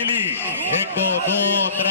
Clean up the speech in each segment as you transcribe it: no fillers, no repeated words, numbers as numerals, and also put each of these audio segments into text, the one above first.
बिजली 1 2 3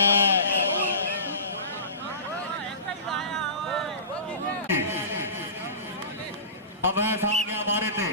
अब ऐसा आ गया हमारे थे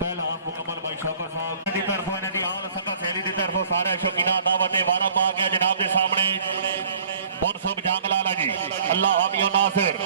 पहला मुकम्मल भाई शौकत साहब की तरफों इन्होंने आल संगत सहेली की तरफों सारे शौकीना दावत वारा पा गया जनाब के सामने मुनसुब जांगलाला जी अल्लाह हामियो नासिर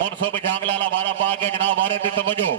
मुनसुब जांगलाला वारा पा गया जनाब वारे दी तवज्जो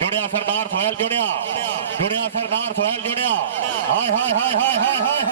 जुड़िया सरदार सोहेल जुड़िया सरदार सोहेल जुड़िया हाय हाय हाय हाय हाय हाय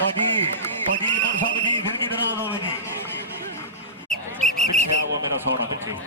हाय जी मुनसुब जी फिर की तरह हो जी पीछे आओ मेरा सोना पीछे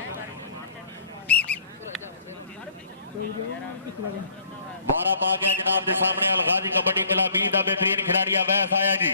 बारह पा गया जनाब के सामने अलगाजी कबड्डी क्लब बी का बेहतरीन खिलाड़ी अवैस आया जी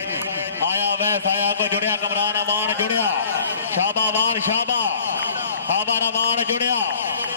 अवैस आया को जुड़िया कमरान अमान जुड़िया शाबा अमान शाबा खावर अमान जुड़िया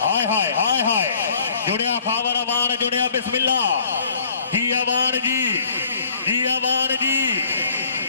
हाय हाय हाय हाय जुड़िया खावर अमान जुड़िया बिस्मिल्लाह जी अमान जी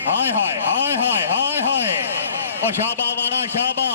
हाय हाय हाय हाय हाय हाय और शाबा अमाना शाबा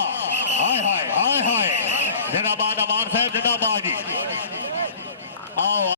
हाय हाय हाय हाय जिंदाबाद अमान साहब जिंदाबाद जी आओ